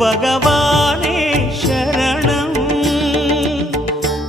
பகவானே சரணம்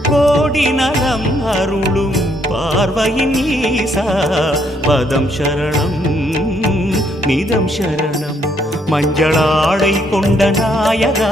கோடி நலம் அருளும் பார்வையின் ஈசா பதம் சரணம் நிதம் சரணம் மஞ்சளாடை கொண்ட நாயகா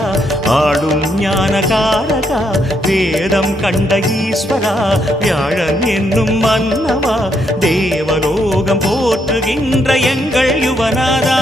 ஆடும் ஞானகாரகா வேதம் கண்ட ஈஸ்வரா வியாழன் என்னும் மன்னவா தேவலோகம் போற்றுகின்ற எங்கள் யுவனாதா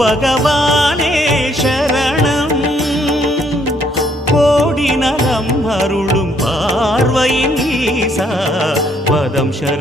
பகவானே சரணம் கோடி நலம் அருளும் பார்வையின் ஈசா பதம் சரணம்